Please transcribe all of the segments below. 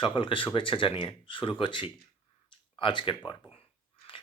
সকলকে শুভেচ্ছা জানিয়ে শুরু করছি আজকের পর্ব।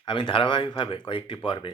আমি ধারাবাহিকভাবে কয়েকটি পর্বে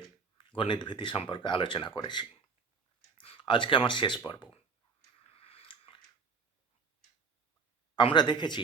গণিত ভীতি সম্পর্কে আলোচনা করেছি। আজকে আমার শেষ পর্ব। আমরা দেখেছি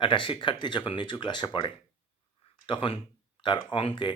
একটা শিক্ষার্থী যখন নিচু ক্লাসে পড়ে তখন তার অঙ্কে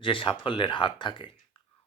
যে সাফল্যের হার থাকে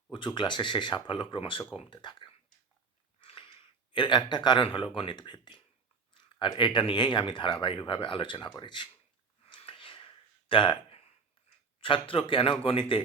উঁচু ক্লাসে সেই সাফল্য ক্রমশ কমতে থাকে। এর একটা কারণ হলো গণিত ভীতি, আর এটা নিয়েই আমি ধারাবাহিকভাবে আলোচনা করেছি। তা ছাত্র কেন গণিতে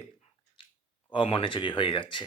অমনোযোগী হয়ে যাচ্ছে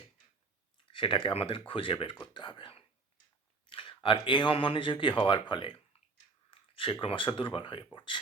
সেটাকে আমাদের খুঁজে বের করতে হবে। আর এই অমনোযোগী হওয়ার ফলে সে ক্রমশ দুর্বল হয়ে পড়ছে।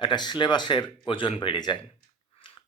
একটা সিলেবাসের ওজন বেড়ে যায়,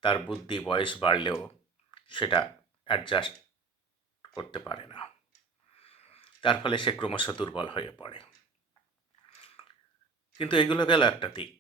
তার বুদ্ধি বয়স বাড়লেও সেটা অ্যাডজাস্ট করতে পারে না, তার ফলে সে ক্রমশ দুর্বল হয়ে পড়ে। কিন্তু এগুলো গেল একটা দিক।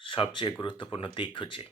সবচেয়ে গুরুত্বপূর্ণ দিক হচ্ছে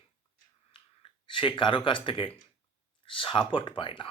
সে কারো কাছ থেকে সাপোর্ট পায় না,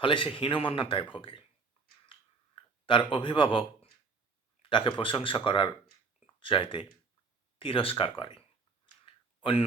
ফলে সে হীনমন্যতায় ভোগে। তার অভিভাবক তাকে প্রশংসা করার চাইতে তিরস্কার করে, অন্য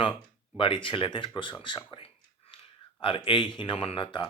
বাড়ির ছেলেদের প্রশংসা করে, আর এই হীনমন্যতা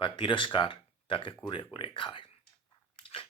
বা তিরস্কার তাকে কুরে কুরে খায়।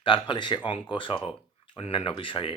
তার ফলে সে অঙ্ক সহ অন্যান্য বিষয়ে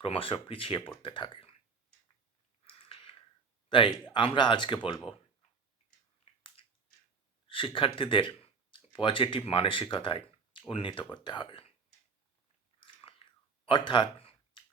ক্রমশ পিছিয়ে পড়তে থাকে। তাই আমরা আজকে বলবো শিক্ষার্থীদের পজিটিভ মানসিকতায় উন্নীত করতে হবে। অর্থাৎ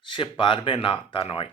সে পারবে না তা নয়,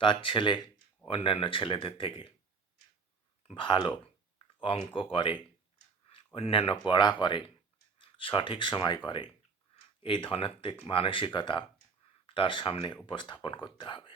তার ছেলে অন্যান্য ছেলেদের থেকে ভালো অঙ্ক করে, অন্যান্য পড়া করে, সঠিক সময় করে, এই ধনাত্মক মানসিকতা তার সামনে উপস্থাপন করতে হবে।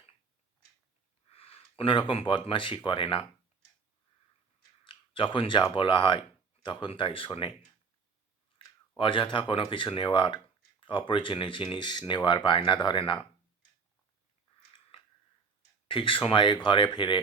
কোনো রকম বদমাশি করে না, যখন যা বলা হয় তখন তাই শোনে, অযথা কোনো কিছু নেওয়ার, অপ্রয়োজনীয় জিনিস নেওয়ার বায়না ধরে না, ঠিক সময়ে ঘরে ফিরে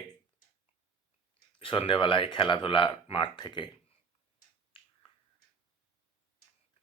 সন্ধেবেলায় খেলাধুলার মাঠ থেকে,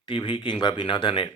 টিভি কিংবা বিনোদনের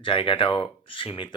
জায়গাটাও সীমিত।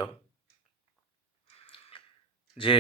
যে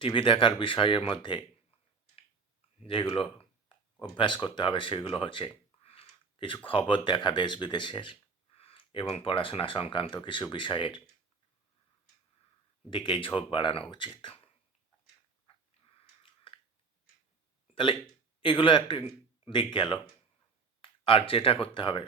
টিভি দেখার বিষয়ের মধ্যে যেগুলো অভ্যাস করতে হবে সেগুলো হচ্ছে কিছু খবর দেখা দেশ বিদেশের এবং পড়াশোনা সংক্রান্ত কিছু বিষয়ের দিকেই ঝোঁক বাড়ানো উচিত। তাহলে এগুলো একটা দিক গেল। আর যেটা করতে হবে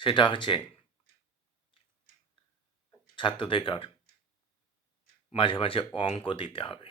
সেটা হচ্ছে ছাত্রদের মাঝে মাঝে অঙ্ক দিতে হবে।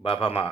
বাবা মা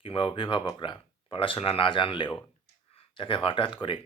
কিংবা অভিভাবকরা পড়াশোনা না জানলেও তাকে হঠাৎ করে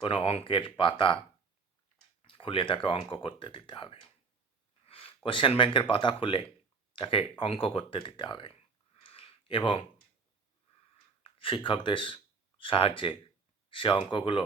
কোনো অঙ্কের পাতা খুলে তাকে অঙ্ক করতে দিতে হবে। কোশ্চেন ব্যাংকের পাতা খুলে তাকে অঙ্ক করতে দিতে হবে এবং শিক্ষকদের সাহায্যে সে অঙ্কগুলো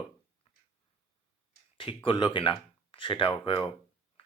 ঠিক করলো কিনা সেটা ওকেও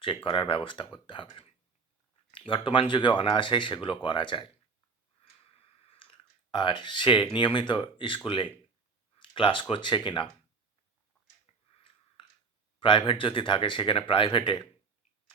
চেক করার ব্যবস্থা করতে হবে। বর্তমান যুগে অনায়াসেই সেগুলো করা যায়। আর সে নিয়মিত স্কুলে ক্লাস করছে কিনা, প্রাইভেট যদি থাকে সেখানে প্রাইভেটে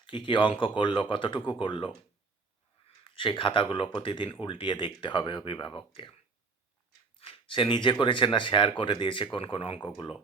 কী কী অঙ্ক করলো, কতটুকু করলো, সেই খাতাগুলো প্রতিদিন উল্টিয়ে দেখতে হবে অভিভাবককে। সে নিজে করেছে না শেয়ার করে দিয়েছে, কোন কোন অঙ্কগুলো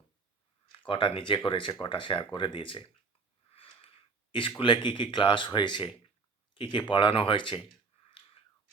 কটা নিজে করেছে, কটা শেয়ার করে দিয়েছে, স্কুলে কী কী ক্লাস হয়েছে, কী কী পড়ানো হয়েছে,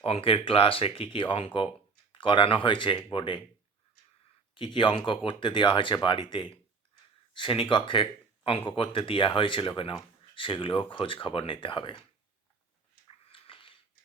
অঙ্কের ক্লাসে কী কী অঙ্ক করানো হয়েছে, বোর্ডে কী কী অঙ্ক করতে দেওয়া হয়েছে, বাড়িতে শ্রেণীকক্ষে অঙ্ক করতে দেওয়া হয়েছিল কেন, সেগুলোও খোঁজ খবর নিতে হবে।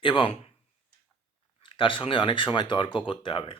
এবং তার সঙ্গে অনেক সময় তর্ক করতে হবে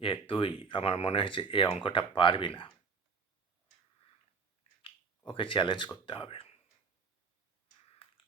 যে তুই, আমার মনে হয়েছে এই অঙ্কটা পারবি না। ওকে চ্যালেঞ্জ করতে হবে,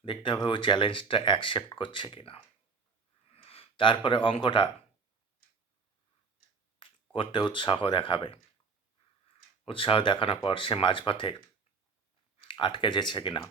দেখতে হবে ও চ্যালেঞ্জটা অ্যাকসেপ্ট করছে কিনা। তারপরে অঙ্কটা করতে উৎসাহ দেখাবে। উৎসাহ দেখানোর পর সে মাঝপথে আটকে যাচ্ছে কিনা,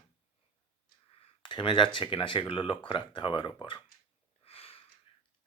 থেমে যাচ্ছে কিনা, সেগুলো লক্ষ্য রাখতে হবে ওর ওপর।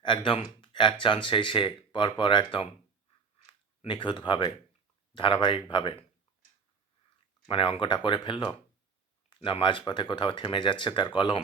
একদম এক চান্সেই সে পরপর একদম নিখুঁতভাবে ধারাবাহিকভাবে মানে অঙ্কটা করে ফেললো, না মাঝপথে কোথাও থেমে যাচ্ছে তার কলম,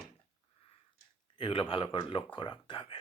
এগুলো ভালো করে লক্ষ্য রাখতে হবে।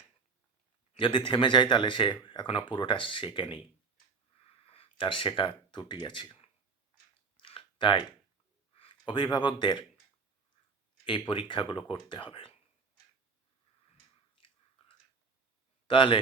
যদি থেমে যায় তাহলে সে এখনো পুরোটা শেখেনি, তার শেখা ত্রুটি আছে। তাই অভিভাবকদের এই পরীক্ষাগুলো করতে হবে, তাহলে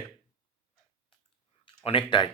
অনেকটাই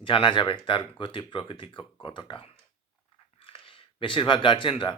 জানা যাবে তার গতি প্রকৃতি কতটা। বেশিরভাগ গার্জেনরা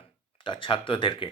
তার ছাত্রদেরকে,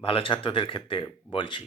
ভালো ছাত্রদের ক্ষেত্রে বলছি,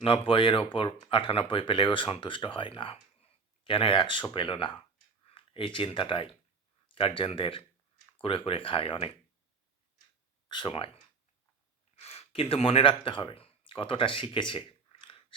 90-এর ওপর 98 পেলেও সন্তুষ্ট হয় না, কেন 100 পেল না, এই চিন্তাটাই গার্জেনদের কুরে কুরে খায় অনেক সময়। কিন্তু মনে রাখতে হবে কতটা শিখেছে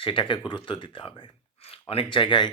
সেটাকে গুরুত্ব দিতে হবে। অনেক জায়গায়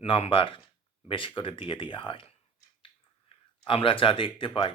নম্বর বেশি করে দিয়ে দেওয়া হয়। আমরা যা দেখতে পাই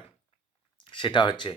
সেটা হচ্ছে,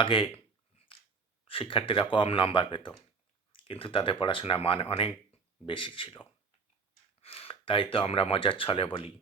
আগে শিক্ষার্থীরা কম নাম্বার পেত, কিন্তু তাদের পড়াশোনার মান অনেক বেশি ছিল। তাই তো আমরা মজার ছলে বলি,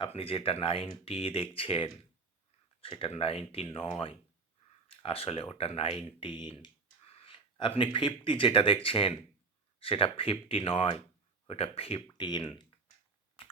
আপনি যেটা 90 দেখছেন সেটা 90 নয়, আসলে ওটা 19। আপনি 50 যেটা দেখছেন সেটা 50 নয়, ওটা 15।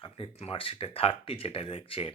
আপনি মার্কশিটে 30 যেটা দেখছেন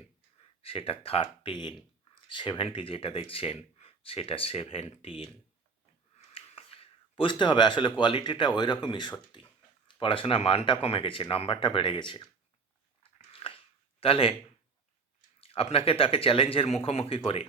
সেটা 13, 70 যেটা দেখছেন সেটা 17। বুঝতে হবে আসলে কোয়ালিটিটা ওই রকমই, সত্যি পড়াশোনার মানটা কমে গেছে, নাম্বারটা বেড়ে গেছে। তাহলে আপনাকে তাকে চ্যালেঞ্জের মুখোমুখি করে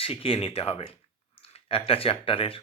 শিখিয়ে নিতে হবে একটা চ্যাপ্টারের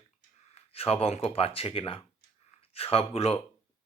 সব অঙ্ক পাচ্ছে কিনা, সবগুলো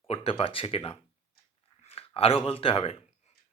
করতে পারছে কিনা। আরও বলতে হবে,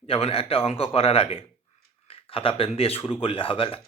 যেমন একটা অঙ্ক করার আগে খাতা পেন দিয়ে শুরু করলে হবে না,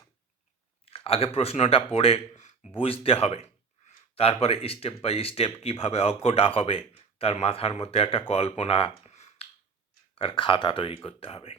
আগে প্রশ্নটা পড়ে বুঝতে হবে, তারপরে স্টেপ বাই স্টেপ কীভাবে অঙ্কটা হবে তার মাথার মধ্যে একটা কল্পনা আর খাতা তৈরি করতে হবে।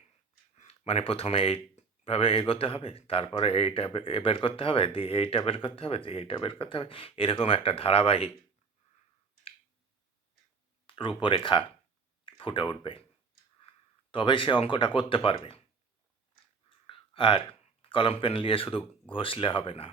মানে প্রথমে এইভাবে এগোতে হবে, তারপরে এইটা বের করতে হবে, দিয়ে এইটা বের করতে হবে, দিয়ে এইটা বের করতে হবে, এরকম একটা ধারাবাহিক রূপরেখা ফুটে উঠবে, তবেই সে অঙ্কটা করতে পারবে। আর কলম পেন নিয়ে শুধু ঘষলে হবে না,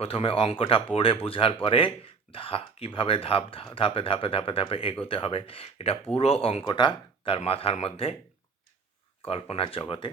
প্রথমে অঙ্কটা পড়ে বোঝার পরে কীভাবে ধাপে ধাপে ধাপে ধাপে এগোতে হবে, এটা পুরো অঙ্কটা তার মাথার মধ্যে কল্পনার জগতে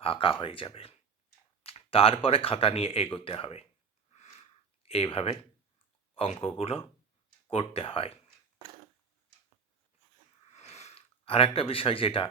আঁকা হয়ে যাবে। তারপরে খাতা নিয়ে এগোতে হবে। এইভাবে অঙ্কগুলো করতে হয়। আর একটা বিষয় যেটা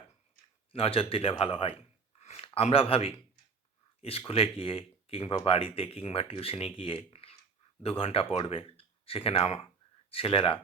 নজর দিলে ভালো হয়, আমরা ভাবি স্কুলে গিয়ে কিংবা বাড়িতে কিংবা টিউশনে গিয়ে 2 ঘন্টা পড়বে, সেখানে ছেলেরা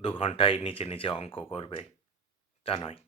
2 ঘন্টায় নিজে নিজে অঙ্ক করবে, তা নয়।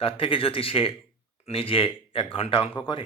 তার থেকে যদি সে নিজে 1 ঘন্টা অঙ্ক করে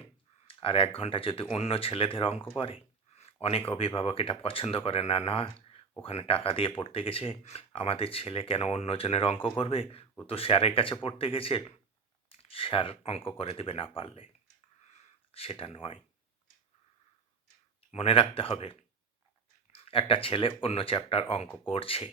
আর 1 ঘন্টা যদি অন্য ছেলেদের অঙ্ক করে, অনেক অভিভাবক এটা পছন্দ করে না, না ওখানে টাকা দিয়ে পড়তে গেছে, আমাদের ছেলে কেন অন্যজনের অঙ্ক করবে, ও তো স্যারের কাছে পড়তে গেছে, স্যার অঙ্ক করে দেবে না পারলে। সেটা নয়, মনে রাখতে হবে একটা ছেলে অন্য চ্যাপ্টার অঙ্ক করছে,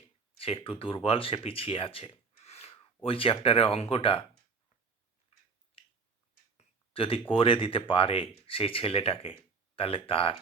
সে একটু দুর্বল, সে পিছিয়ে আছে, ওই চ্যাপ্টারের অঙ্কটা যদি করে দিতে পারে সেই ছেলেটাকে, তাহলে তার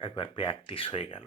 একবার প্র্যাকটিস হয়ে গেল।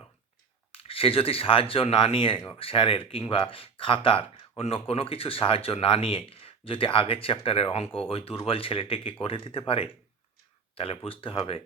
সে যদি সাহায্য না নিয়ে স্যারের কিংবা খাতার অন্য কোনো কিছু সাহায্য না নিয়ে যদি আগের চ্যাপ্টারের অঙ্ক ওই দুর্বল ছেলেটিকে করে দিতে পারে, তাহলে বুঝতে হবে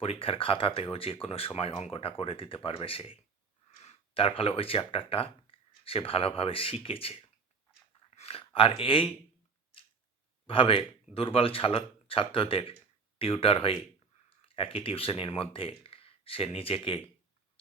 পরীক্ষার খাতাতেও যে কোনো সময় অঙ্কটা করে দিতে পারবে সে। তার ফলে ওই চ্যাপ্টারটা সে ভালোভাবে শিখেছে। আর এইভাবে দুর্বল ছাত্রদের টিউটর হয়ে একই টিউশনির মধ্যে সে নিজেকে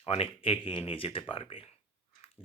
অনেক এগিয়ে নিয়ে যেতে পারবে।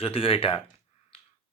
যদিও এটা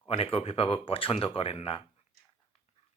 অনেক অভিভাবক পছন্দ করেন না,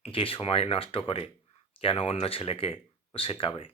যে সময় নষ্ট করে কেন অন্য ছেলেকে শেখাবে,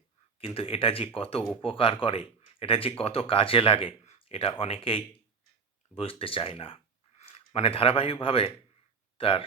কিন্তু এটা যে কত উপকার করে, এটা যে কত কাজে লাগে, এটা অনেকেই বুঝতে চায় না। মানে ধারাবাহিকভাবে তার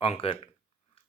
অঙ্কের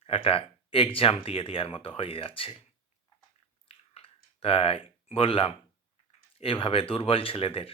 একটা এক্সাম দিয়ে দেওয়ার মতো হয়ে যাচ্ছে। তাই বললাম, এভাবে দুর্বল ছেলেদের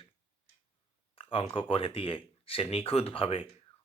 অঙ্ক করে দিয়ে সে নিখুঁতভাবে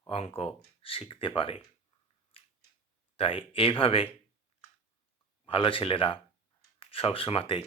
অঙ্ক শিখতে পারে। তাই এইভাবে ভালো ছেলেরা সবসময়তেই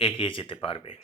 এগিয়ে যেতে পারবে।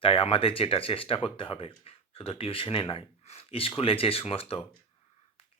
তাই আমাদের যেটা চেষ্টা করতে হবে, শুধু টিউশনে নয়, স্কুলে যে সমস্ত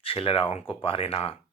ছেলেরা অঙ্ক পারে না,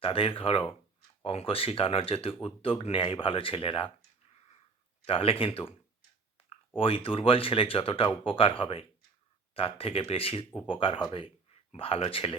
তাদের ঘরেও অঙ্ক শেখানোর যদি উদ্যোগ নেয় ভালো ছেলেরা, তাহলে কিন্তু ওই দুর্বল ছেলের যতটা উপকার হবে, তার থেকে বেশি উপকার হবে ভালো ছেলের।